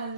Hi,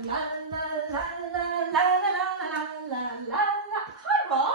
Rob.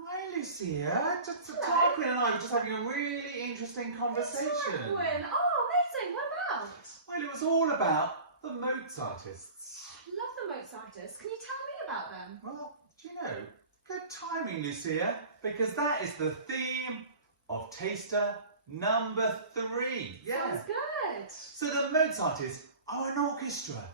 Hi, Lucia. Tarquin and I were just having a really interesting conversation. Tarquin. Oh, amazing. What about? Well, it was all about the Mozartists. Love the Mozartists. Can you tell me about them? Well, do you know, good timing, Lucia, because that is the theme of Taster number 3. Yeah. Sounds good. So the Mozartists are an orchestra.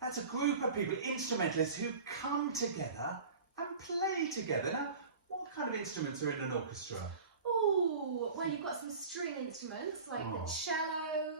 That's a group of people, instrumentalists, who come together and play together. Now, what kind of instruments are in an orchestra? Oh, well, you've got some string instruments like the cello,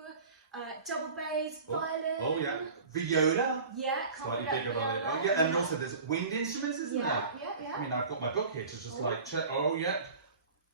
double bass, violin. Oh, yeah. Viola. Yeah, Slightly bigger violin. Oh, yeah, and also there's wind instruments, isn't there? Yeah. I mean, I've got my book here to just like check. Oh, yeah.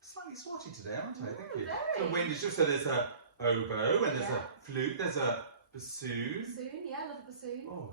Slightly swatty today, aren't I? Thank you. Very. So wind is just, so there's a oboe, and there's a flute, there's a bassoon. Bassoon, yeah, I love the bassoon. Oh,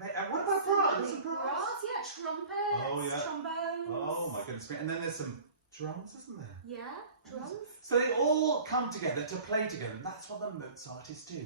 and what about brass? Brass, yeah, trumpets, Oh, yeah. trombones. Oh, my goodness me. And then there's some drums, isn't there? Yeah, drums. So they all come together to play together, and that's what the Mozartists do.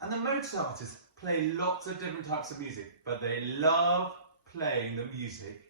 And the Mozartists play lots of different types of music, but they love playing the music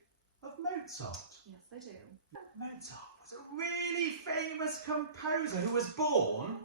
of Mozart. Yes, they do. Mozart was a really famous composer who was born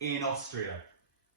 in Austria.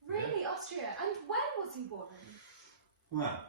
Really, Austria? And when was he born? Well,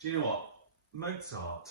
do you know what? Mozart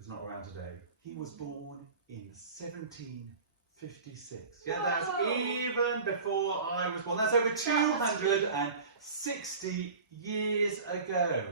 is not around today. He was born in 1756. Yeah, that's even before I was born. That's over 260 years ago.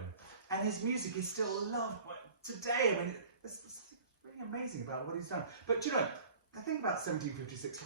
And his music is still loved today. I mean, there's something really amazing about what he's done. But do you know, the thing about 1756, I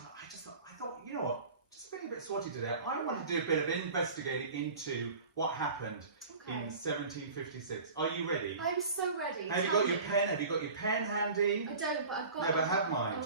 thought, you know what? Just feeling a bit swotty today. I want to do a bit of investigating into what happened in 1756. Are you ready? I'm so ready. Have you got your pen? Have you got your pen handy? I don't, but I've got. No, but I have mine.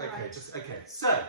Okay, Okay. So.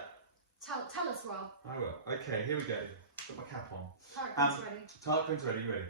Tell us, Rob. I will. Okay, here we go. Put my cap on. Tarquin's ready. Tarquin's ready. You ready?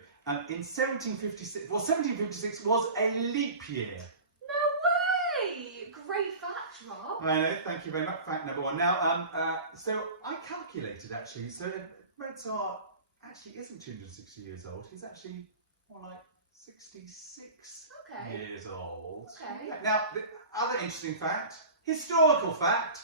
In 1756. Well, 1756 was a leap year. No way! Great fact, Rob. I know. Thank you very much. Fact number 1. Now, so I calculated actually. So Mozart actually isn't 260 years old. He's actually more like 66 years old. Okay. Now, the other interesting fact, historical fact,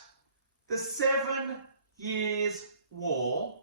the 7 Years' War,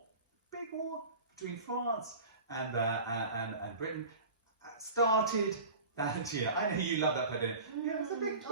big war between France and Britain, started that year. I know you love that, don't you? Yeah, it's a big,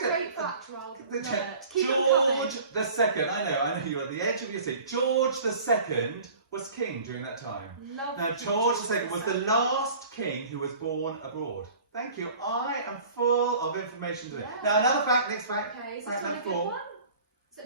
great fact, Rob. George II. I know you are at the edge of your seat. George II was king during that time. Now, George II was the last king who was born abroad. Thank you. I am full of information today. Yeah. Now, another fact, next fact. Okay, fact so number 4.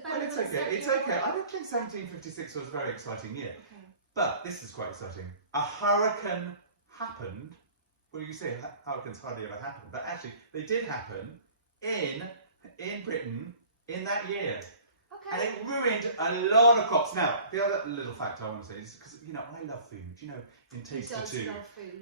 Well, it's okay. It's okay. I don't think 1756 was a very exciting year. Okay. But this is quite exciting. A hurricane happened. Well, you say hurricanes hardly ever happen, but actually they did happen in Britain in that year. Okay. And it ruined a lot of crops. Now, the other little fact I want to say is, because, you know, I love food. You know, in Taster 2,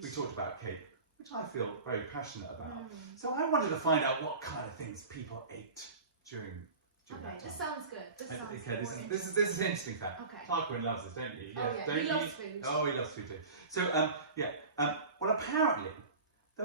we talked about cake, which I feel very passionate about. So I wanted to find out what kind of things people ate during that time. This sounds good. This is an interesting fact. Okay. Tarquin loves this, don't you? Yeah. He loves food. Oh, he loves food too. So, well, apparently, the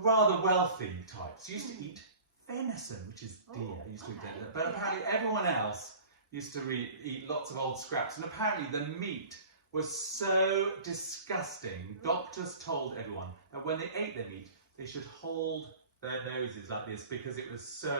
rather wealthy types used to eat venison, which is deer. Used to eat venison, but apparently everyone else used to eat lots of old scraps. And apparently, the meat was so disgusting. Doctors told everyone that when they ate their meat, they should hold their noses like this because it was so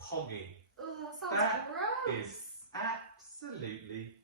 poggy. Oh, that sounds gross. Is absolutely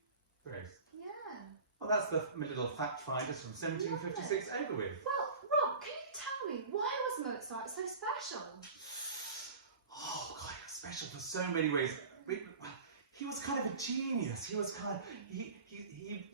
gross. Yeah. Well, that's the little fact finders from 1756 over with. Well, Rob, can you tell me, why was Mozart so special? Oh, God, he was special for so many ways. He was kind of a genius. He was kind of, he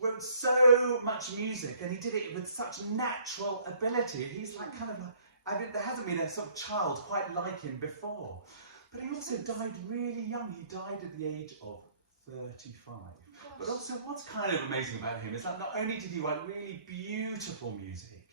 wrote so much music, and he did it with such natural ability. He's like kind of like, I mean, there hasn't been a sort of child quite like him before. But he also died really young. He died at the age of 35. Gosh. But also, what's kind of amazing about him is that not only did he write really beautiful music,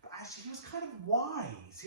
but actually he was kind of wise.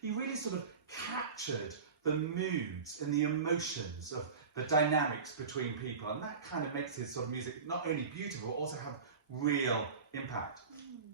He really sort of captured the moods and the emotions of the dynamics between people, and that kind of makes his sort of music not only beautiful, but also have real impact.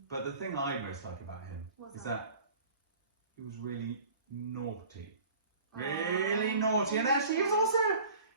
But the thing I most like about him is that he was really naughty. Really naughty. And actually, he's also,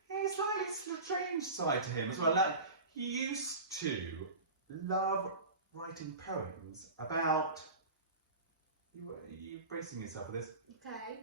he's like a strange side to him as well. Like, he used to love writing poems about, you're bracing yourself for this, Okay.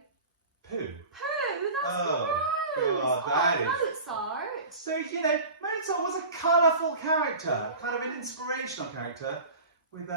poo. Poo, that's Oh, gross. God, that is- Mozart. So, you know, Mozart was a colourful character, kind of an inspirational character with,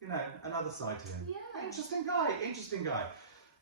you know, another side to him. Yeah. Interesting guy, interesting guy.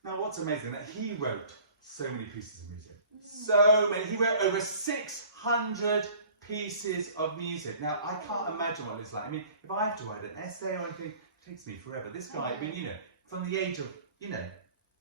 Now, what's amazing, that he wrote so many pieces of music. So many. He wrote over 600 pieces of music. Now, I can't imagine what it's like. I mean, if I have to write an essay or anything, it takes me forever. This guy, I mean, you know, from the age of, you know,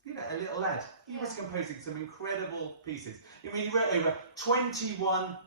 a little lad, he was composing some incredible pieces. I mean, he wrote over 21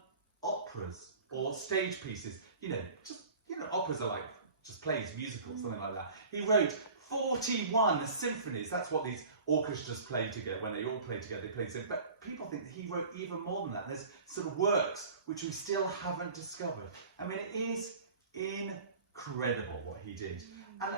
operas or stage pieces. You know, just, you know, operas are like just plays, musicals, something like that. He wrote 41 symphonies. That's what these orchestras play together. When they all play together, they play together. But people think that he wrote even more than that. There's sort of works which we still haven't discovered. I mean, it is incredible what he did. And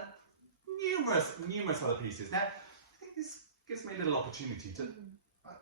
numerous other pieces. Now, I think this gives me a little opportunity to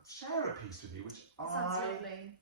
share a piece with you, which Sounds I lovely.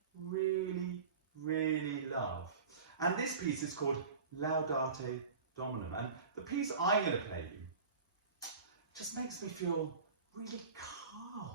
really love. And this piece is called Laudate Dominum. And the piece I'm going to play you just makes me feel really calm.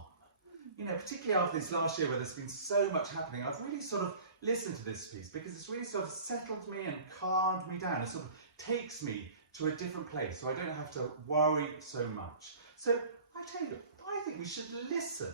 You know, particularly after this last year where there's been so much happening, I've really sort of listened to this piece because it's really sort of settled me and calmed me down. It sort of takes me to a different place so I don't have to worry so much. So I tell you, I think we should listen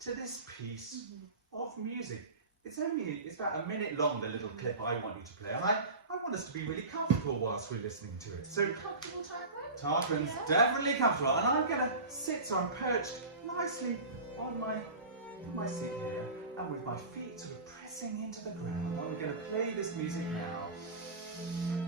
to this piece of music. It's about a minute long, the little clip I want you to play, and I want us to be really comfortable whilst we're listening to it. So, Comfortable, Tarquin? Tarquin's definitely comfortable, and I'm going to sit so I'm perched nicely on my seat here, and with my feet sort of pressing into the ground. I'm going to play this music now,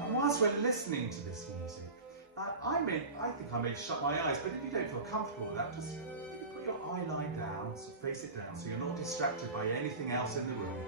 and whilst we're listening to this music, I think I may shut my eyes, but if you don't feel comfortable with that, just put your eye line down, so face it down, so you're not distracted by anything else in the room.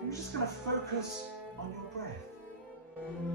And you're just going to focus on your breath.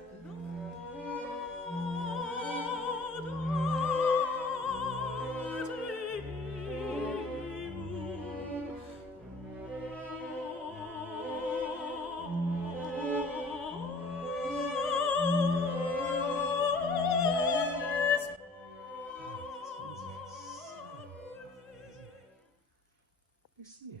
Lucia,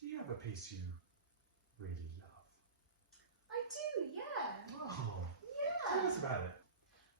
do you have a piece you really love? I do, yeah. Oh, Yeah. tell us about it.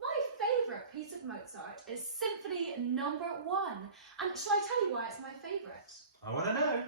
My favourite piece of Mozart is Symphony No. 1. And shall I tell you why it's my favourite? I want to know.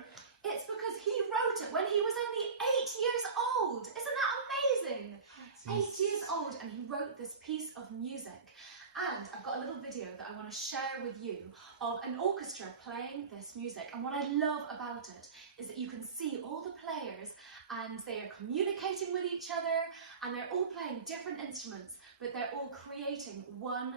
It's because he wrote it when he was only 8 years old. Isn't that amazing? 8 years old, and he wrote this piece of music. And I've got a little video that I want to share with you of an orchestra playing this music. And what I love about it is that you can see all the players and they are communicating with each other and they're all playing different instruments, but they're all creating one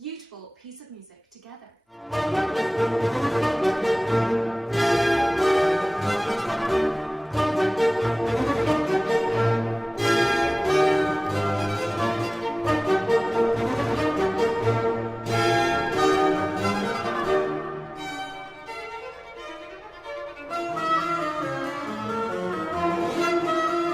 beautiful piece of music together.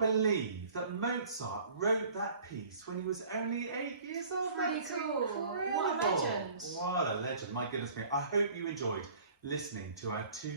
Believe that Mozart wrote that piece when he was only 8 years old. Pretty That's cool. incredible. What a legend. What a legend. My goodness me. I hope you enjoyed listening to our two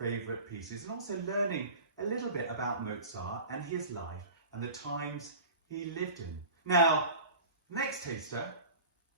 favourite pieces and also learning a little bit about Mozart and his life and the times he lived in. Now, next taster,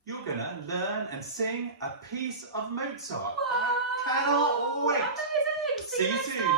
you're going to learn and sing a piece of Mozart. Whoa! I cannot wait. Amazing! See you next soon. time.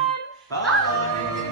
Bye.